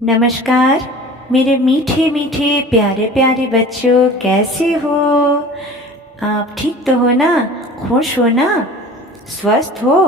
नमस्कार मेरे मीठे मीठे प्यारे प्यारे बच्चों, कैसे हो आप? ठीक तो हो ना? खुश हो ना? स्वस्थ हो?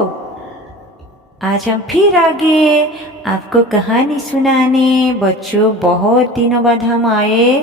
आज हम फिर आ गए आपको कहानी सुनाने। बच्चों, बहुत दिनों बाद हम आए।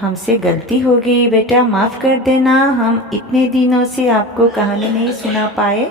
हमसे गलती हो गई बेटा, माफ़ कर देना। हम इतने दिनों से आपको कहानी नहीं सुना पाए,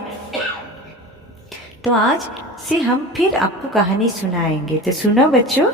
तो आज से हम फिर आपको कहानी सुनाएंगे। तो सुनो बच्चों,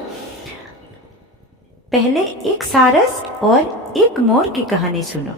पहले एक सारस और एक मोर की कहानी सुनो।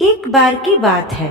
एक बार की बात है,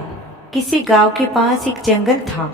किसी गांव के पास एक जंगल था।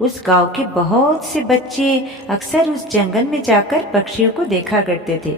उस गांव के बहुत से बच्चे अक्सर उस जंगल में जाकर पक्षियों को देखा करते थे।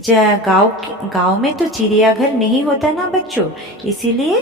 गांव में तो चिड़ियाघर नहीं होता ना बच्चों, इसीलिए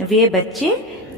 वे बच्चे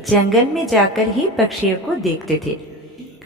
जंगल में जाकर ही पक्षियों को देखते थे।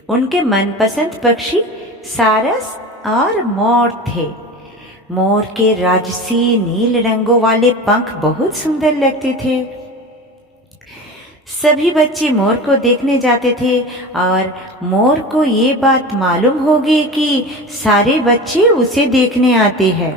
उनके मनपसंद पक्षी सारस और मोर थे। मोर के राजसी नील रंगों वाले पंख बहुत सुंदर लगते थे। सभी बच्चे मोर को देखने जाते थे और मोर को ये बात मालूम हो गई कि सारे बच्चे उसे देखने आते हैं।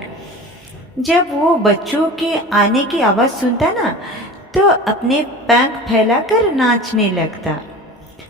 जब वो बच्चों के आने की आवाज़ सुनता ना, तो अपने पंख फैलाकर नाचने लगता।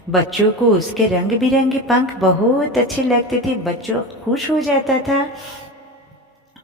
बच्चों को उसके रंग बिरंगे पंख बहुत अच्छे लगते थे। बच्चों खुश हो जाता था।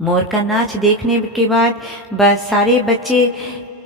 मोर का नाच देखने के बाद बस सारे बच्चे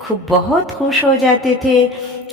बहुत खुश हो जाते थे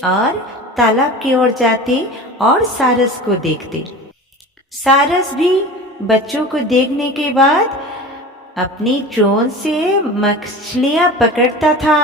और तालाब की ओर जाते और सारस को देखते। सारस भी बच्चों को देखने के बाद अपनी चोंच से मछलियां पकड़ता था,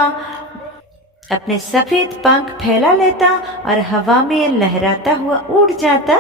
अपने सफेद पंख फैला लेता और हवा में लहराता हुआ उड़ जाता।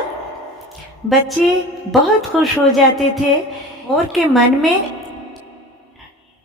बच्चे बहुत खुश हो जाते थे। मोर के मन में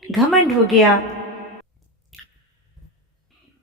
घमंड हो गया।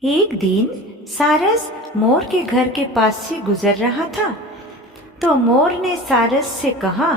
एक दिन सारस मोर के घर के पास से गुजर रहा था, तो मोर ने सारस से कहा,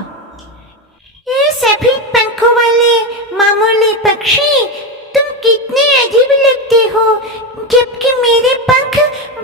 ये सफेद पंखों वाले मामूली पक्षी, तुम कितने अजीब लगते हो, जबकि मेरे पंख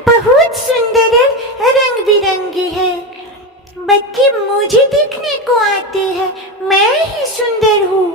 बहुत सुंदर और रंग बिरंगे हैं। बच्चे मुझे देखने को आते हैं, मैं ही सुंदर हूँ।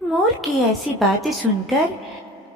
मोर की ऐसी बातें सुनकर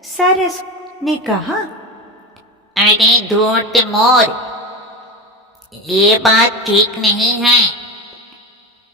सारस ने कहा, अरे धूर्त मोर, ये बात ठीक नहीं है।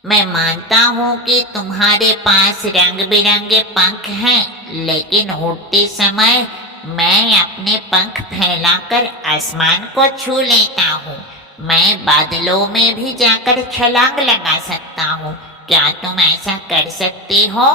मैं मानता हूँ कि तुम्हारे पास रंग बिरंगे पंख हैं, लेकिन उड़ते समय मैं अपने पंख फैलाकर आसमान को छू लेता हूँ। मैं बादलों में भी जाकर छलांग लगा सकता हूँ। क्या तुम ऐसा कर सकते हो?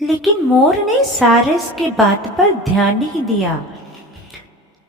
लेकिन मोर ने सारस के बात पर ध्यान नहीं दिया।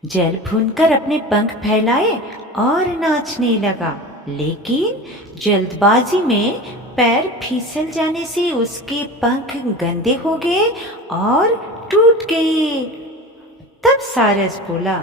जल भूनकर अपने पंख फैलाए और नाचने लगा, लेकिन जल्दबाजी में पैर फिसल जाने से उसके पंख गंदे हो गए और टूट गए। तब सारस बोला,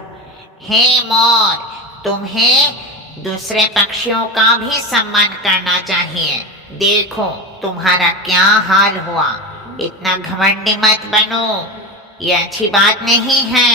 हे मोर, तुम्हें दूसरे पक्षियों का भी सम्मान करना चाहिए। देखो तुम्हारा क्या हाल हुआ। इतना घमंडी मत बनो, ये अच्छी बात नहीं है।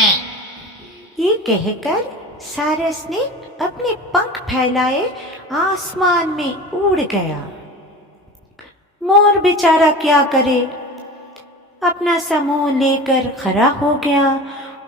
ये कहकर सारस ने अपने पंख फैलाए आसमान में उड़ गया। मोर बेचारा क्या करे, अपना समूह लेकर खड़ा हो गया।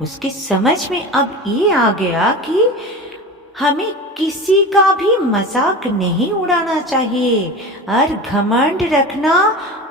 उसकी समझ में अब ये आ गया कि हमें किसी का भी मजाक नहीं उड़ाना चाहिए और घमंड रखना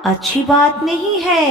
अच्छी बात नहीं है।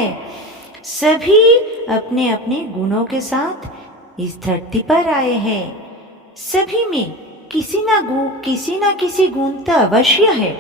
सभी अपने अपने गुणों के साथ इस धरती पर आए हैं। सभी में किसी ना किसी गुण तो अवश्य है।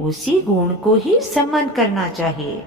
उसी गुण को ही सम्मान करना चाहिए।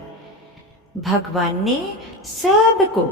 भगवान ने सबको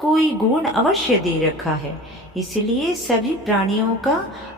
कोई गुण अवश्य दे रखा है, इसलिए सभी प्राणियों का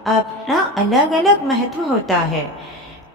अपना अलग अलग महत्व होता है।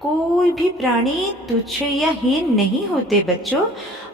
कोई भी प्राणी तुच्छ या हीन नहीं होते बच्चों,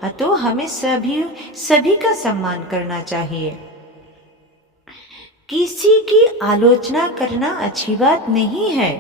तो हमें सभी का सम्मान करना चाहिए। किसी की आलोचना करना अच्छी बात नहीं है।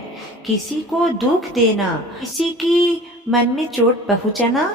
किसी को दुख देना, किसी की मन में चोट पहुंचाना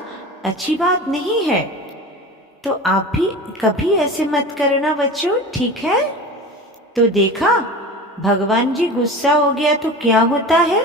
अच्छी बात नहीं है। तो आप भी कभी ऐसे मत करना बच्चों, ठीक है? तो देखा, भगवान जी गुस्सा हो गया तो क्या होता है?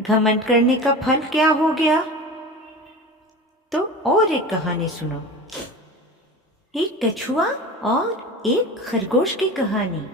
घमंड करने का फल क्या हो गया? तो और एक कहानी सुनो। एक कछुआ और एक खरगोश की कहानी।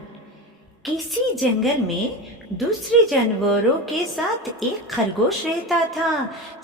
किसी जंगल में दूसरे जानवरों के साथ एक खरगोश रहता था।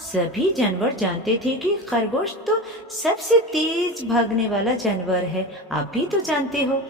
सभी जानवर जानते थे कि खरगोश तो सबसे तेज भागने वाला जानवर है, आप भी तो जानते हो।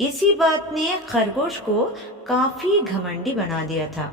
इसी बात ने खरगोश को काफी घमंडी बना दिया था।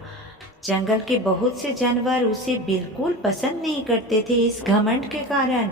जंगल के बहुत से जानवर उसे बिल्कुल पसंद नहीं करते थे इस घमंड के कारण।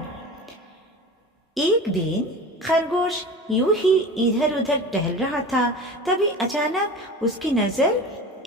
एक दिन खरगोश यूं ही इधर उधर टहल रहा था, तभी अचानक उसकी नजर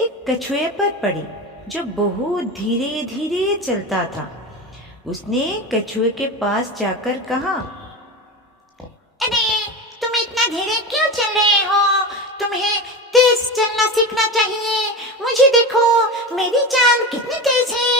एक कछुए पर पड़ी जो बहुत धीरे धीरे चलता था। उसने कछुए के पास जाकर कहा, अरे तुम इतना धीरे क्यों चल रहे हो? तुम्हें तेज चलना सीखना चाहिए। मुझे देखो, मेरी चाल कितनी तेज है।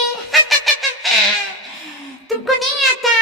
तुमको नहीं आता।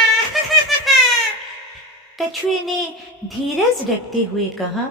कछुए ने धीरज रखते हुए कहा,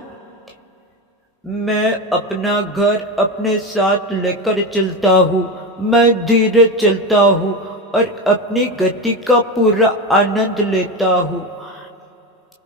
मैं अपना घर अपने साथ लेकर चलता हूँ। मैं धीरे चलता हूँ और अपनी गति का पूरा आनंद लेता हूँ।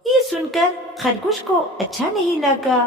ये सुनकर खरगोश को अच्छा नहीं लगा।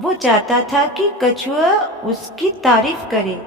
वो चाहता था कि कछुआ उसकी तारीफ करे।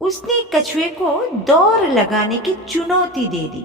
उसने कछुए को दौड़ लगाने की चुनौती दे दी।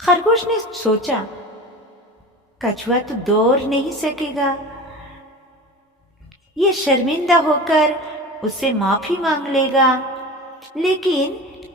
खरगोश ने सोचा, कछुआ तो दौड़ नहीं सकेगा। ये शर्मिंदा होकर उससे माफी मांग लेगा। लेकिन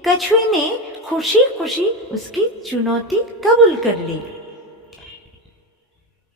कछुए ने खुशी खुशी उसकी चुनौती कबूल कर ली।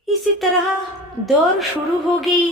इसी तरह दौड़ शुरू हो गई।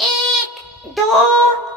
1, 2,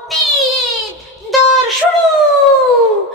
3, दौड़ शुरू।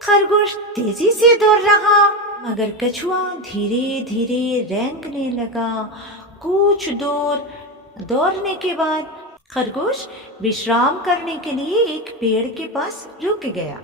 खरगोश तेजी से दौड़ रहा, मगर कछुआ धीरे धीरे रेंगने लगा। कुछ दौड़ने के बाद खरगोश विश्राम करने के लिए एक पेड़ के पास रुक गया।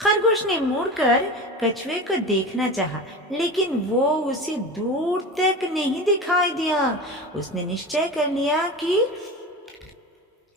खरगोश ने मुड़कर कछुए को देखना चाहा, लेकिन वो उसे दूर तक नहीं दिखाई दिया। उसने निश्चय कर लिया कि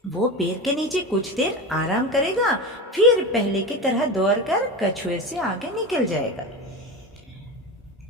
वो पेड़ के नीचे कुछ देर आराम करेगा, फिर पहले की तरह दौड़कर कछुए से आगे निकल जाएगा।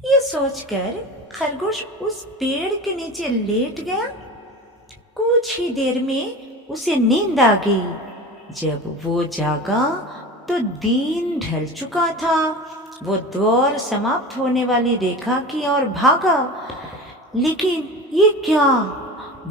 ये सोचकर खरगोश उस पेड़ के नीचे लेट गया। कुछ ही देर में उसे नींद आ गई। जब वो जागा तो दिन ढल चुका था। वो दौड़ समाप्त होने वाली रेखा की ओर भागा, लेकिन ये क्या,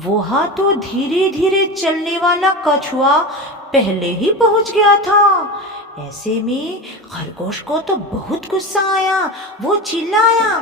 वहां तो धीरे धीरे चलने वाला कछुआ पहले ही पहुंच गया था। ऐसे में खरगोश को तो बहुत गुस्सा आया। वो चिल्लाया,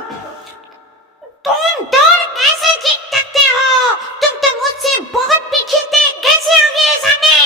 तुम दौड़ कैसे जीत सकते हो? तुम तो मुझसे बहुत पीछे थे, कैसे आ गए सामने?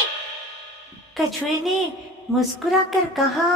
कछुए ने मुस्कुराकर कहा,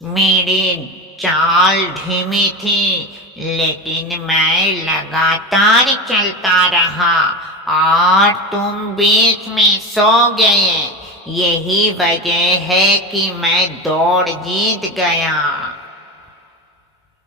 मेरी चाल धीमी थी, लेकिन मैं लगातार चलता रहा और तुम बीच में सो गए। यही वजह है कि मैं दौड़ जीत गया।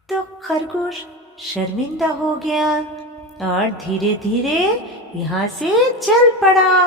तो खरगोश शर्मिंदा हो गया और धीरे धीरे यहाँ से चल पड़ा।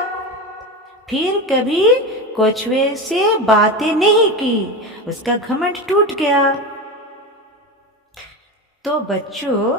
फिर कभी कछुए से बातें नहीं की। उसका घमंड टूट गया। तो बच्चों,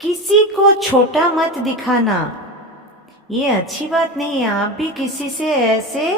किसी को छोटा मत दिखाना, ये अच्छी बात नहीं। आप भी किसी से ऐसे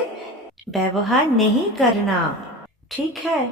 व्यवहार नहीं करना, ठीक है?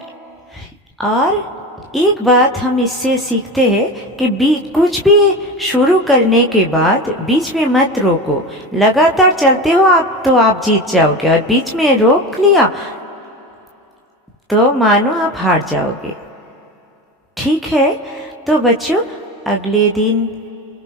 और एक बात हम इससे सीखते हैं कि कुछ भी शुरू करने के बाद बीच में मत रोको। लगातार चलते हो आप तो आप जीत जाओगे, और बीच में रोक लिया तो मानो आप हार जाओगे, ठीक है? तो बच्चों, अगले दिन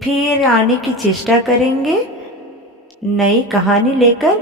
फिर आने की चेष्टा करेंगे नई कहानी लेकर।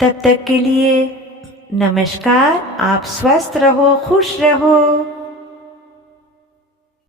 तब तक के लिए नमस्कार, आप स्वस्थ रहो, खुश रहो।